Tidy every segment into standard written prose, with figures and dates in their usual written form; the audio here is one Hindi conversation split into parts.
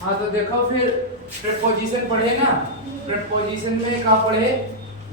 हाँ तो देखो फिर प्रेपोजिशन पढ़े ना। प्रेपोजिशन में क्या पढ़े?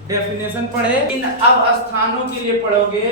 डेफिनेशन पढ़े। इन अब स्थानों के लिए पढ़ोगे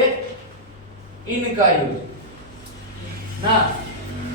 इनका यूज ना,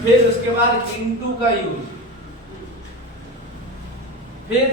फिर उसके बाद इनटू का यूज, फिर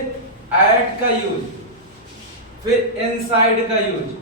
एट का यूज, फिर इनसाइड का यूज।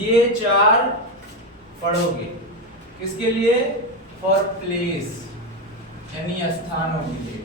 ये चार पढ़ोगे किसके लिए? फॉर प्लेस, यानी स्थानों के लिए।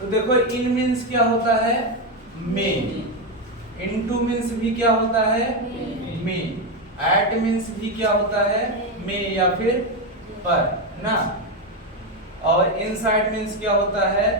तो देखो इन मीन्स क्या होता है? में। इनटू मीन्स भी क्या होता है? में। एट मीन्स भी क्या होता है? में या फिर पर ना। और इनसाइड मीन्स क्या होता है?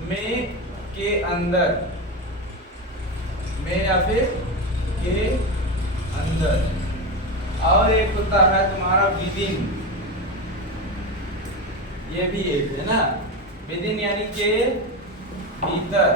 में के अंदर, में या फिर के अंदर। और एक होता है तुम्हारा विदिन, ये भी एक है ना। विदिन यानी के भीतर।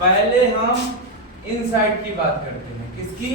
पहले हम इनसाइड की बात करते हैं। किसकी?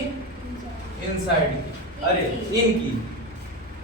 इनसाइड की। अरे इनकी,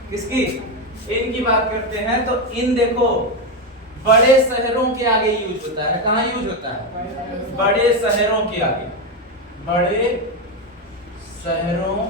किसकी? इनकी बात करते हैं। तो इन देखो बड़े शहरों के आगे यूज होता है। कहाँ यूज होता है? बड़े शहरों के आगे, बड़े शहरों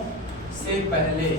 से पहले।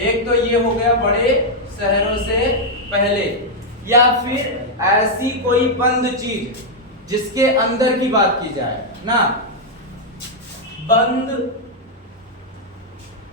एक तो ये हो गया बड़े शहरों से पहले, या फिर ऐसी कोई बंद चीज जिसके अंदर की बात की जाए ना। बंद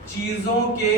चीजों के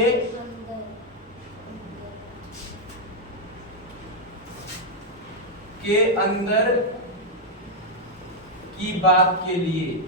अंदर की बात के लिए।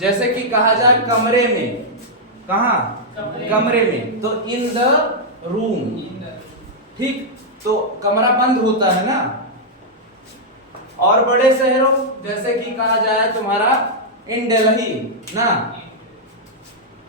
जैसे कि कहा जाए कमरे में, कहा? कमरे में, तो इन द रूम। ठीक, तो कमरा बंद होता है ना। और बड़े शहरों जैसे कि कहा जाए तुम्हारा इन दिल्ली ना।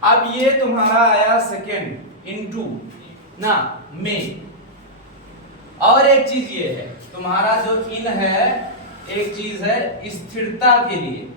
अब ये तुम्हारा आया सेकेंड, इनटू ना, में। और एक चीज ये है तुम्हारा जो इन है, एक चीज है स्थिरता के लिए।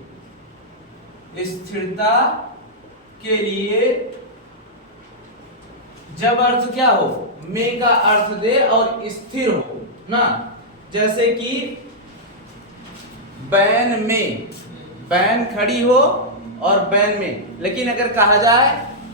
स्थिरता के लिए जब अर्थ क्या हो? में का अर्थ दे और स्थिर हो ना। जैसे कि बैन में, बैन खड़ी हो और बैन में। लेकिन अगर कहा जाए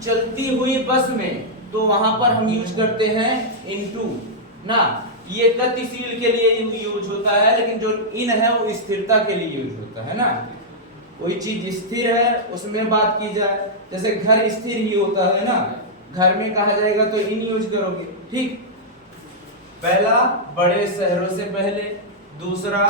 चलती हुई बस में, तो वहां पर हम यूज करते हैं इनटू ना। ये गतिशील के लिए यूज होता है, लेकिन जो इन है वो स्थिरता के लिए यूज होता है ना। कोई चीज स्थिर है उसमें बात की जाए, जैसे घर स्थिर ही होता है ना। घर में कहा जाएगा तो इन यूज करोगे। ठीक, पहला बड़े शहरों से पहले, दूसरा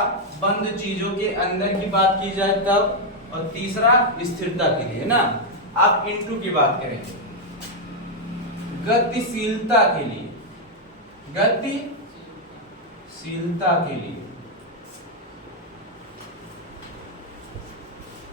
बंद चीजों के अंदर की बात की जाए तब, और तीसरा स्थिरता के लिए ना। अब इनटू की बात करेंगे गतिशीलता के लिए। गतिशीलता के लिए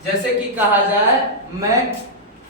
जैसे कि कहा जाए मैं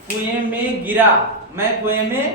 कुएं में गिरा, मैं कुएं में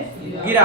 गिरा।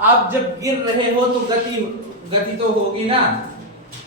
आप जब गिर रहे हो तो गति तो होगी ना।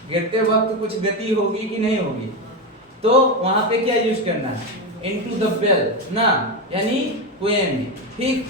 गिरते वक्त कुछ गति होगी कि नहीं होगी? तो वहां पे क्या यूज करना है? इनटू द वेल ना, यानी कुएं में। ठीक,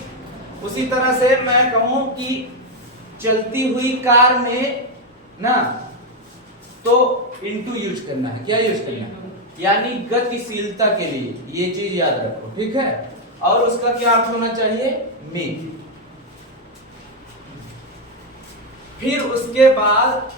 उसी तरह से मैं कहूं कि चलती हुई कार में ना, तो इनटू यूज करना है। क्या यूज करना है? यानी गतिशीलता के लिए। ये चीज याद रखो, ठीक है। और उसका क्या अर्थ होना चाहिए? में। फिर उसके बाद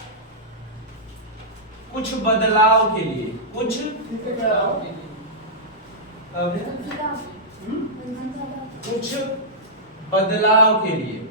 कुछ बदलाव के लिए, कुछ बदलाव के लिए।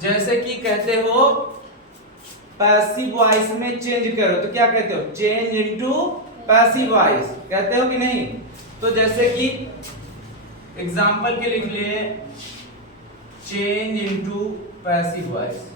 जैसे कि कहते हो पैसिव वॉइस में चेंज करो तो क्या कहते हो, चेंज इनटू पैसिव वॉइस कहते हो कि नहीं। तो जैसे कि एग्जांपल के लिए चेंज इनटू पैसिव वॉइस,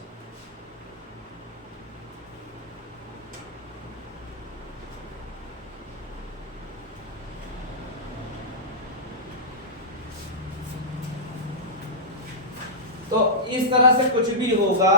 तो इस तरह से कुछ भी होगा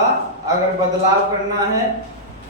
अगर बदलाव करना है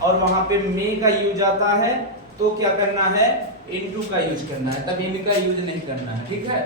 और वहां पे मे का यूज आता है तो क्या करना है, इनटू का यूज करना है, तब इनका यूज नहीं करना है, ठीक है।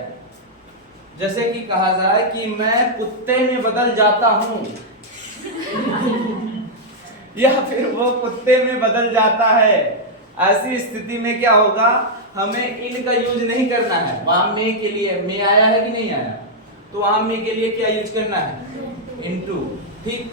जैसे कि कहा जाए कि मैं कुत्ते में बदल जाता हूं या फिर वो कुत्ते में बदल जाता है, ऐसी स्थिति में क्या होगा, हमें इन का यूज नहीं करना है। वहां मे के लिए मे आया है कि नहीं आया, तो वहां मे के लिए क्या यूज करना है, इनटू, ठीक।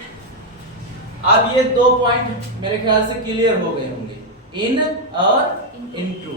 अब ये दो पॉइंट मेरे ख्याल से क्लियर हो गए होंगे, इन और इनटू।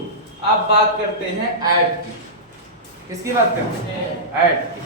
अब बात करते हैं ऐड की। किसकी बात करते हैं, ऐड की।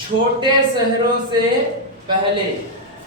छोटे शहरों से पहले,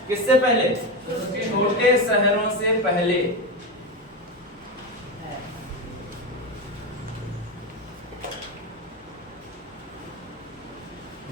किससे पहले, छोटे शहरों से पहले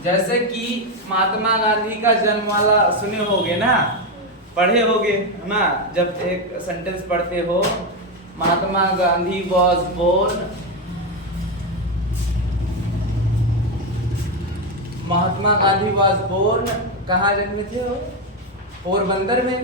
जैसे कि महात्मा गांधी का जन्म वाला सुने होगे ना, पढ़े होगे ना, जब एक सेंटेंस पढ़ते हो, Mahatma Gandhi was born, Mahatma Gandhi was born, कहाँ जन्मे थे वो, पोरबंदर में,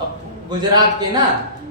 अब गुजरात के ना,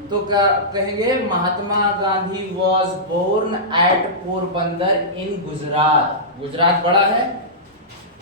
तो क्या कहेंगे, Mahatma Gandhi was born at Porbandar in Gujarat. Gujarat बड़ा है,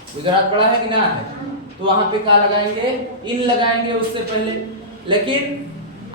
गुजरात बड़ा है कि ना है, तो वहां पे क्या लगाएंगे, इन लगाएंगे उससे पहले। लेकिन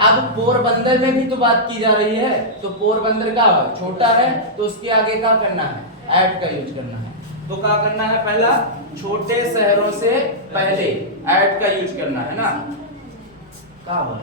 अब पोरबंदर में भी तो बात की जा रही है, तो पोरबंदर का छोटा है तो उसके आगे क्या करना है, ऐड का यूज करना है। तो क्या करना है, पहला छोटे शहरों से पहले ऐड का यूज करना है ना, क्या हो।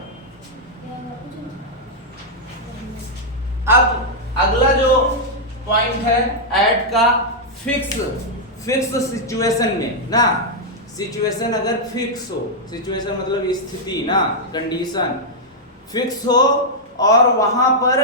अब अगला जो पॉइंट है ऐड का, फिक्स सिचुएशन में ना, सिचुएशन अगर फिक्स हो, सिचुएशन मतलब स्थिति ना, कंडीशन फिक्स हो और वहां पर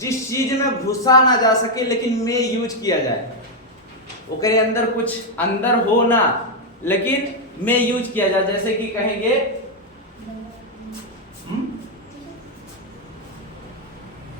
जिस चीज में घुसा ना जा सके लेकिन में यूज किया जाए, ओकरे अंदर कुछ अंदर हो ना लेकिन में यूज किया जाए। जैसे कि कहेंगे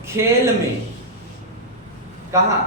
खेल में, कहा,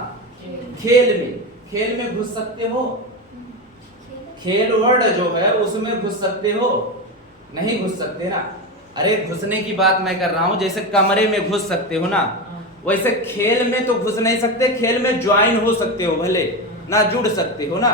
खेल में, खेल में घुस सकते हो, खेल वर्ड जो है उसमें घुस सकते हो, नहीं घुस सकते ना। अरे घुसने की बात मैं कर रहा हूं, जैसे कमरे में घुस सकते हो ना, वैसे खेल में तो घुस नहीं सकते, खेल में ज्वाइन हो सकते हो भले ना, जुड़ सकते हो ना।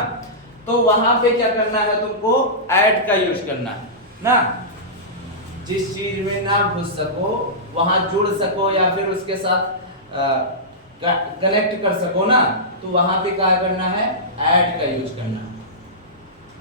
तो वहां पे क्या करना है, तुमको ऐड का यूज करना है ना। जिस चीज में ना घुस सको वहां जुड़ सको या फिर उसके साथ कनेक्ट कर सको ना, तो वहां पे क्या करना है, ऐड का यूज करना,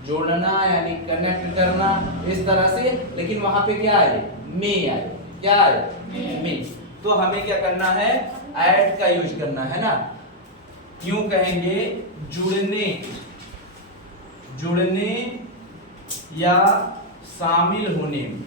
जोड़ना यानी कनेक्ट करना इस तरह से। लेकिन वहां पे क्या है, मे आए, क्या है, मे। तो हमें क्या करना है, ऐड का यूज करना है ना। क्यों कहेंगे, जुड़ने, जुड़ने या शामिल होने में,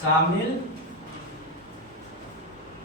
शामिल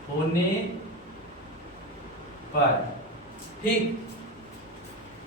होने पर, ठीक।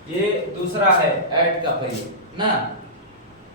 ये दूसरा है ऐड का प्रयोग ना।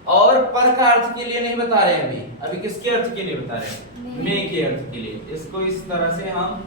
और पर का अर्थ के लिए नहीं बता रहे हैं अभी किसके अर्थ के लिए बता रहे हैं, मे के अर्थ के लिए। इसको इस तरह से हम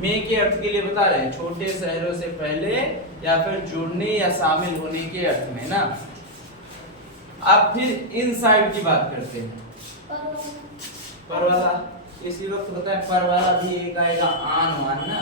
मे के अर्थ के लिए बता रहे हैं, छोटे शहरों से पहले या फिर जुड़ने या शामिल होने के अर्थ में ना। अब फिर इनसाइड की बात करते हैं, पर वाला इसी वक्त बताएं, पर वाला भी एक आएगा आन मान ना,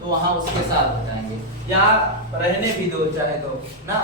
तो वहां उसके साथ बताएंगे। यहाँ रहने भी दो चाहे तो ना,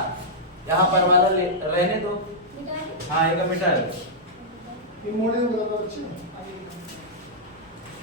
यहाँ पर वाला रहने दो, हाँ एक मिटा दो,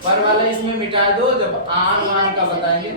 पर वाला इसमें मिटा दो। जब आन मान का बताएंगे,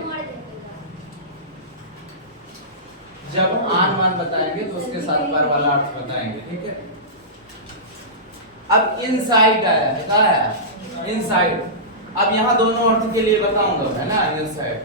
जब आन मान बताएंगे तो उसके साथ पर वाला अर्थ बताएंगे, ठीक है। अब इनसाइड आया है, क्या आया, इनसाइड। अब यहाँ दोनों अर्थ के लिए बताऊंगा है ना, इनसाइड।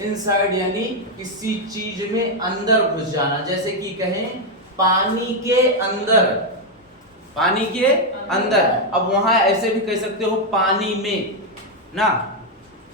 इनसाइड यानी किसी चीज में अंदर घुस जाना, जैसे कि कहें पानी के अंदर, पानी के अंदर। अब वहां ऐसे भी कह सकते हो पानी में ना,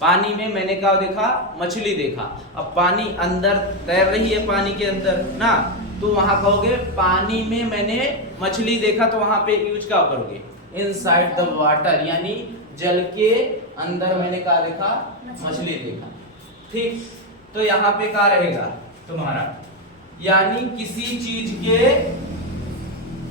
पानी में मैंने क्या देखा, मछली देखा। अब पानी अंदर तैर रही है, पानी के अंदर ना, तो वहां कहोगे पानी में मैंने मछली देखा, तो वहां पे यूज क्या करोगे, इनसाइड द वाटर, यानी जल के अंदर मैंने क्या देखा, मछली देखा। ठीक, तो यहाँ पे क्या रहेगा तुम्हारा, यानी किसी चीज के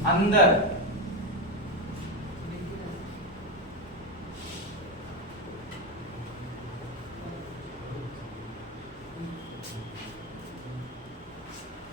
अंदर,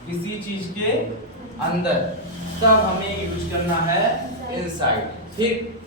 किसी चीज के अंदर, तब हमें यूज करना है इनसाइड। ठीक,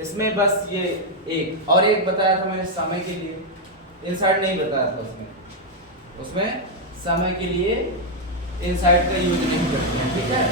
इसमें बस ये एक और एक बताया था मैंने समय के लिए, इनसाइड नहीं बताया था उसमें, उसमें समय के लिए इनसाइड का यूज नहीं करते हैं। ठीक है,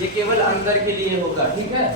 ये केवल अंदर के लिए होगा। ठीक है,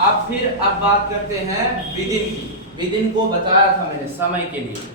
अब फिर अब बात करते हैं विदिन की। विदिन को बताया था मैंने, समय के लिए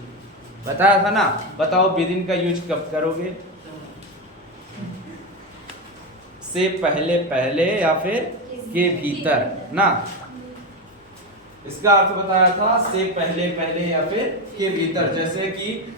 बताया था ना। बताओ विदिन का यूज कब करोगे, से पहले पहले या फिर के भीतर ना। इसका अर्थ बताया था से पहले पहले या फिर के भीतर, जैसे कि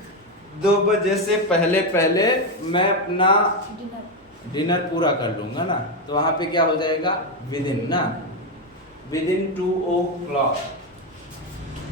2 बजे से पहले पहले मैं अपना डिनर पूरा कर लूंगा ना, तो वहां पे क्या हो जाएगा, विदिन ना, विदिन 2 o'clock।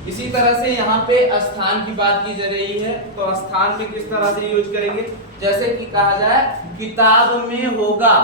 इसी तरह से यहाँ पे स्थान की बात की जा रही है, तो स्थान में किस तरह से यूज करेंगे, जैसे कि कहा जाए किताब में होगा,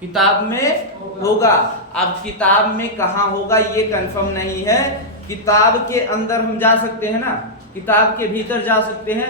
किताब में होगा। अब किताब में कहाँ होगा ये कंफर्म नहीं है, किताब के अंदर हम जा सकते हैं ना, किताब के भीतर जा सकते हैं,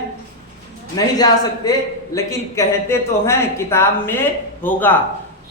नहीं जा सकते, लेकिन कहते तो हैं किताब में होगा।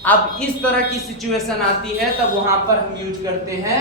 अब इस तरह की सिचुएशन आती है, तब वहां पर हम यूज करते हैं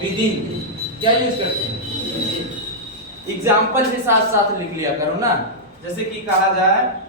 विदिन। क्या यूज करते हैं, एग्जाम्पल के साथ साथ लिख लिया करो ना। जैसे कि कहा जाए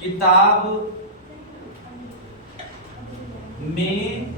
किताब में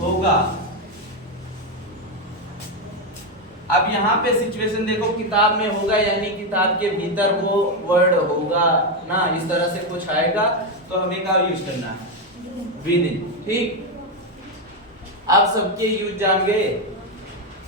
होगा। अब यहाँ पे सिचुएशन देखो, किताब में होगा यानी किताब के भीतर वो वर्ड होगा ना, इस तरह से कुछ आएगा, तो हमें क्या यूज करना है, विदिन। ठीक, आप सबके यूज जान गए।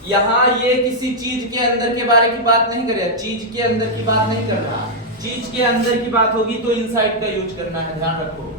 यहाँ ये किसी चीज के अंदर के बारे की बात नहीं कर रहा, चीज के अंदर की बात नहीं कर रहा, चीज के अंदर की बात होगी तो इनसाइड का यूज करना है, ध्यान रखो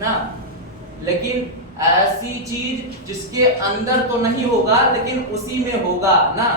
ना। लेकिन ऐसी चीज जिसके अंदर तो नहीं होगा लेकिन उसी में होगा ना,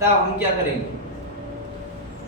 तब हम क्या करेंगे,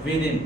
विदिन।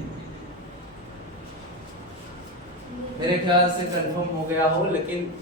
मेरे ख्याल से कंफर्म हो गया हो, लेकिन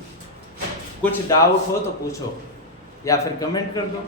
कुछ डाउट हो तो पूछो या फिर कमेंट कर दो।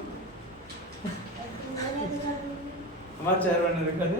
हमारा चेहरा ने दिखा दे,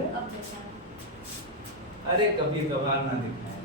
अरे कभी कभार ना दिखाए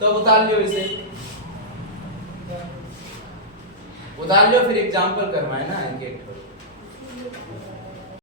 तो उतार लियो, इसे उतार लियो, फिर एग्जाम्पल करवाए ना एक एक।